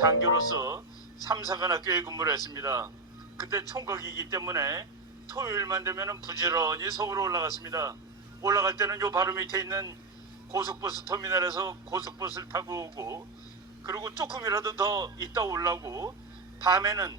장교로서 삼사관학교에 근무를 했습니다. 그때 총각이기 때문에 토요일만 되면 부지런히 서울로 올라갔습니다. 올라갈 때는 요 바로 밑에 있는 고속버스 터미널에서 고속버스를 타고 오고, 그리고 조금이라도 더 있다 올라오고, 밤에는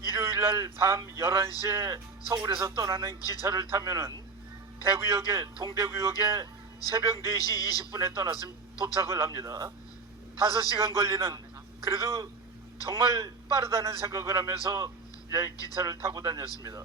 일요일날 밤 11시에 서울에서 떠나는 기차를 타면은 대구역에, 동대구역에 새벽 4시 20분에 도착을 합니다. 5시간 걸리는, 그래도 정말 빠르다는 생각을 하면서 기차를 타고 다녔습니다.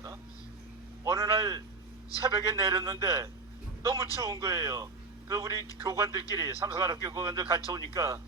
어느 날 새벽에 내렸는데 너무 추운 거예요. 그 우리 교관들끼리, 삼사관학교 교관들 같이 오니까,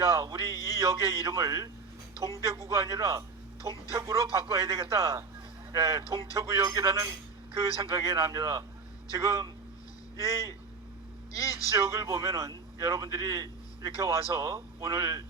야, 우리 이 역의 이름을 동대구가 아니라 동태구로 바꿔야 되겠다. 동태구역이라는 그 생각이 납니다. 지금 이 지역을 보면은 여러분들이 이렇게 와서 오늘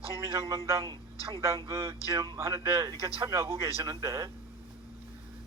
국민혁명당 창당 그 기념하는데 이렇게 참여하고 계시는데,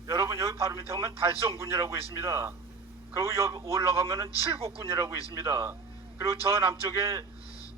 여러분 여기 바로 밑에 가면 달성군이라고 있습니다. 그리고 여기 올라가면은 칠곡군이라고 있습니다. 그리고 저 남쪽에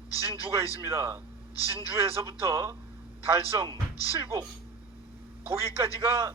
진주가 있습니다. 진주에서부터 달성, 칠곡, 거기까지가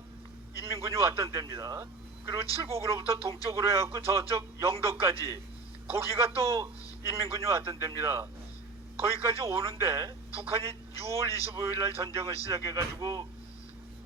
인민군이 왔던 데입니다. 그리고 칠곡으로부터 동쪽으로 해갖고 저쪽 영덕까지, 거기가 또 인민군이 왔던 데입니다. 거기까지 오는데 북한이 6월 25일 날 전쟁을 시작해가지고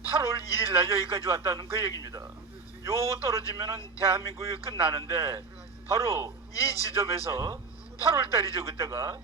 8월 1일 날 여기까지 왔다는 그 얘기입니다. 요 떨어지면은 대한민국이 끝나는데, 바로 이 지점에서 8월 달이죠. 그때가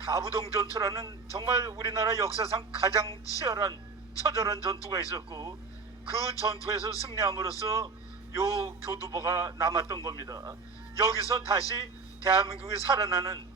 다부동 전투라는 정말 우리나라 역사상 가장 치열한 처절한 전투가 있었고, 그 전투에서 승리함으로써 요 교두보가 남았던 겁니다. 여기서 다시 대한민국이 살아나는,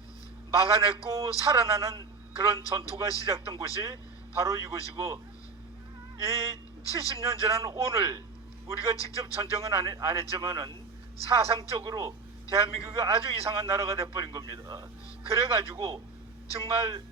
막아냈고 살아나는 그런 전투가 시작된 곳이 바로 이곳이고, 이 70년 지난 오늘 우리가 직접 전쟁은 안 했지만은 사상적으로 대한민국이 아주 이상한 나라가 돼버린 겁니다. 그래가지고 정말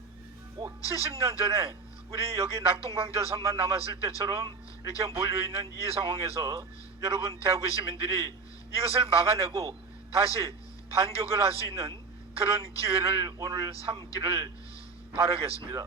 70년 전에 우리 여기 낙동강전선만 남았을 때처럼 이렇게 몰려있는 이 상황에서 여러분 대구 시민들이 이것을 막아내고 다시 반격을 할 수 있는 그런 기회를 오늘 삼기를 바라겠습니다.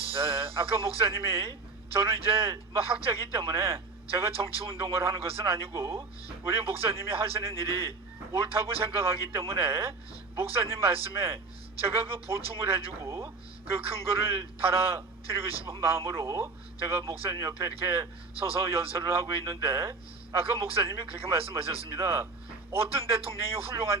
아까 목사님이, 저는 이제 뭐 학자이기 때문에 제가 정치운동을 하는 것은 아니고 우리 목사님이 하시는 일이 옳다고 생각하기 때문에 목사님 말씀에 제가 그 보충을 해주고 그 근거를 달아드리고 싶은 마음으로 제가 목사님 옆에 이렇게 서서 연설을 하고 있는데, 아까 목사님이 그렇게 말씀하셨습니다. 어떤 대통령이 훌륭한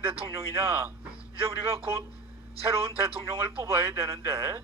대통령이냐, 이제 우리가 곧 새로운 대통령을 뽑아야 되는데,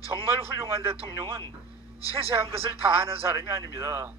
정말 훌륭한 대통령은 세세한 것을 다 아는 사람이 아닙니다.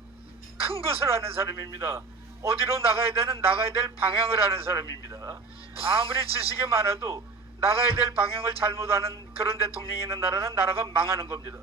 큰 것을 아는 사람입니다. 어디로 나가야 될 방향을 아는 사람입니다. 아무리 지식이 많아도 나가야 될 방향을 잘못 아는 그런 대통령이 있는 나라는 나라가 망하는 겁니다.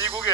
미국에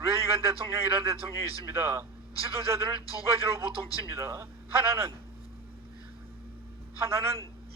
레이건 대통령이라는 대통령이 있습니다. 지도자들을 두 가지로 보통 칩니다. 하나는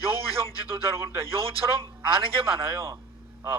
여우형 지도자라고 하는데, 여우처럼 아는 게 많아요.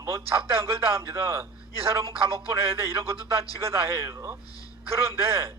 뭐 잡다한 걸 다 합니다. 이 사람은 감옥 보내야 돼, 이런 것도 다 지가 다 해요. 그런데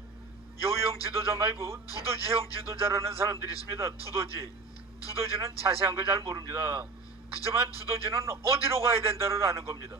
여우형 지도자 말고 두더지형 지도자라는 사람들이 있습니다. 두더지는 자세한 걸 잘 모릅니다. 그렇지만 두더지는 어디로 가야 된다를 아는 겁니다.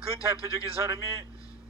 그 대표적인 사람이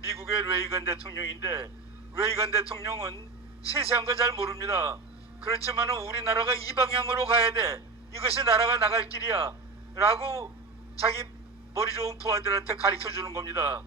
미국의 레이건 대통령인데, 레이건 대통령은 세세한 거 잘 모릅니다. 그렇지만 우리나라가 이 방향으로 가야 돼, 이것이 나라가 나갈 길이야 라고 자기 머리 좋은 부하들한테 가르쳐주는 겁니다.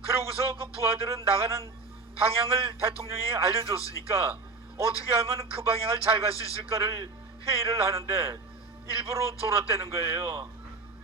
그러고서 그 부하들은 나가는 방향을 대통령이 알려줬으니까 어떻게 하면 그 방향을 잘 갈 수 있을까를 회의를 하는데, 일부러 졸았다는 거예요.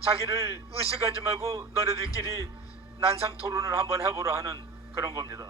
자기를 의식하지 말고 너네들끼리 난상 토론을 한번 해보라 하는 그런 겁니다.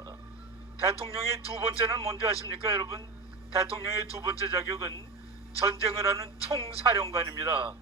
대통령의 두 번째는 뭔지 아십니까 여러분? 대통령의 두 번째 자격은 전쟁을 하는 총사령관입니다.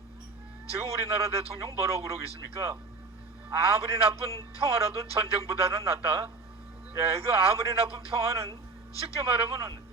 지금 우리나라 대통령 뭐라고 그러고 있습니까? 아무리 나쁜 평화라도 전쟁보다는 낫다. 그 아무리 나쁜 평화는 쉽게 말하면은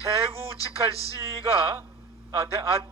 대구 직할시가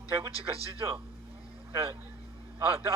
대구 직할시죠.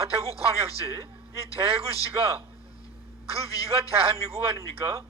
대구 광역시, 이 대구시가 그 위가 대한민국 아닙니까?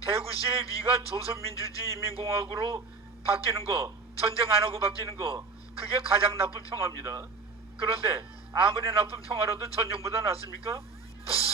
대구시의 위가 조선민주주의 인민공화국으로 바뀌는 거, 전쟁 안 하고 바뀌는 거, 그게 가장 나쁜 평화입니다. 그런데 아무리 나쁜 평화라도 전쟁보다 낫습니까?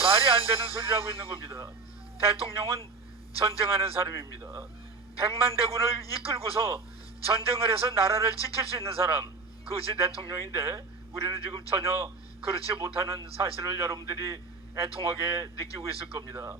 말이 안 되는 소리를 하고 있는 겁니다. 대통령은 전쟁하는 사람입니다. 100만 대군을 이끌고서 전쟁을 해서 나라를 지킬 수 있는 사람, 그것이 대통령인데 우리는 지금 전혀 그렇지 못하는 사실을 여러분들이 애통하게 느끼고 있을 겁니다.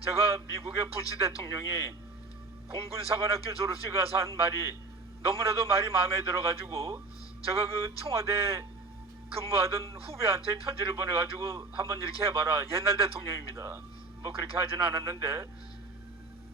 제가 미국의 부시 대통령이 공군사관학교 졸업식 가서 한 말이 너무나도 말이 마음에 들어가지고 제가 그 청와대 근무하던 후배한테 편지를 보내가지고 한번 이렇게 해봐라. 옛날 대통령입니다. 뭐 그렇게 하진 않았는데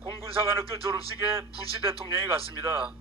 공군사관학교 졸업식에 부시 대통령이 갔습니다.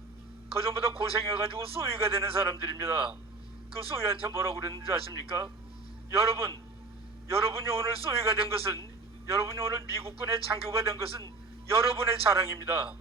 그전보다 고생해가지고 소위가 되는 사람들입니다. 그 소위한테 뭐라고 그랬는지 아십니까? 여러분이 오늘 소위가 된 것은, 여러분이 오늘 미국군의 장교가 된 것은 여러분의 자랑입니다.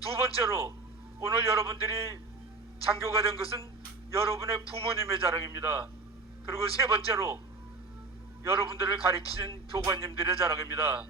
두 번째로 오늘 여러분들이 장교가 된 것은 여러분의 부모님의 자랑입니다. 그리고 세 번째로 여러분들을 가리키신 교관님들의 자랑입니다.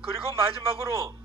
그리고 마지막으로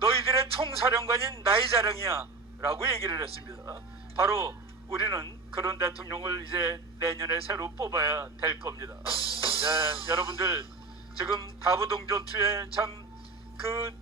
너희들의 총사령관인 나의 자랑이야 라고 얘기를 했습니다. 바로 우리는 그런 대통령을 이제 내년에 새로 뽑아야 될 겁니다. 네, 여러분들 지금 다부동 전투에 참 그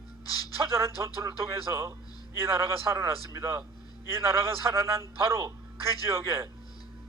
처절한 전투를 통해서 이 나라가 살아났습니다. 이 나라가 살아난 바로 그 지역에,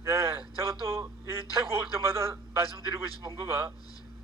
예, 제가 또 이 태국 올 때마다 말씀드리고 싶은 거가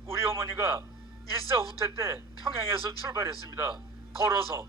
우리 어머니가 일사후퇴 때 평양에서 출발했습니다. 걸어서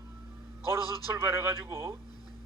출발해가지고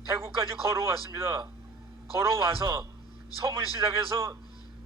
대구까지 걸어왔습니다. 걸어와서 서문시장에서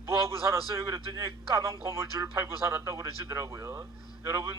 뭐하고 살았어요? 그랬더니 까만 고물줄을 팔고 살았다고 그러시더라고요. 여러분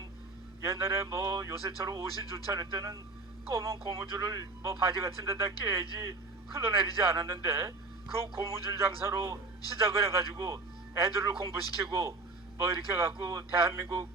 옛날에 뭐 요새처럼 옷이 좋지 않을 때는 검은 고무줄을 뭐 바지 같은 데다 깨야지 흘러내리지 않았는데 그 고무줄 장사로 시작을 해가지고 애들을 공부시키고 뭐 이렇게 갖고 대한민국,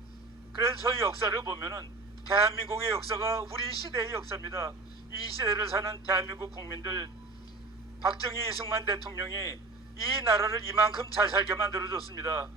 그래서 저희 역사를 보면은 대한민국의 역사가 우리 시대의 역사입니다. 이 시대를 사는 대한민국 국민들, 박정희 이승만 대통령이 이 나라를 이만큼 잘 살게 만들어줬습니다.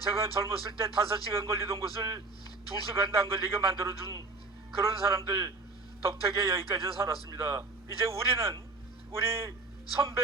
제가 젊었을 때 5시간 걸리던 곳을 2시간도 안 걸리게 만들어준 그런 사람들 덕택에 여기까지 살았습니다. 이제 우리는 우리 선배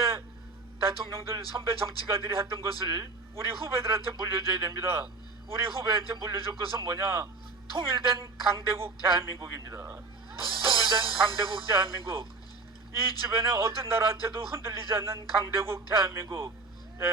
대통령들, 선배 정치가들이 했던 것을 우리 후배들한테 물려줘야 됩니다. 우리 후배한테 물려줄 것은 뭐냐? 통일된 강대국 대한민국입니다. 통일된 강대국 대한민국. 이 주변에 어떤 나라한테도 흔들리지 않는 강대국 대한민국.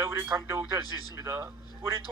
우리 강대국 될 수 있습니다. 우리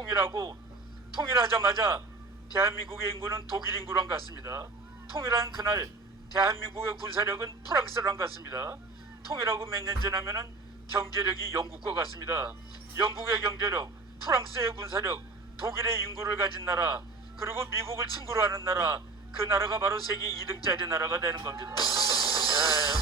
통일하자마자 대한민국의 인구는 독일 인구랑 같습니다. 통일한 그날 대한민국의 군사력은 프랑스랑 같습니다. 통일하고 몇 년 지나면은 경제력이 영국과 같습니다. 영국의 경제력, 프랑스의 군사력, 독일의 인구를 가진 나라, 그리고 미국을 친구로 하는 나라, 그 나라가 바로 세계 2등짜리 나라가 되는 겁니다.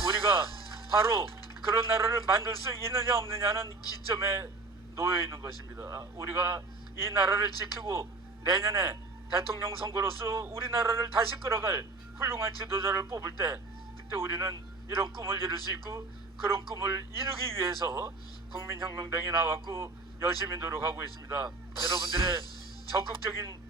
우리가 바로 그런 나라를 만들 수 있느냐 없느냐는 기점에 놓여 있는 것입니다. 우리가 이 나라를 지키고 내년에 대통령 선거로서 우리나라를 다시 끌어갈 훌륭한 지도자를 뽑을 때, 그때 우리는 이런 꿈을 이룰 수 있고 그런 꿈을 이루기 위해서 국민혁명당이 나왔고 열심히 노력하고 있습니다. 여러분들의 적극적인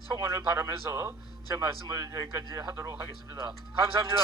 성원을 바라면서 제 말씀을 여기까지 하도록 하겠습니다. 감사합니다.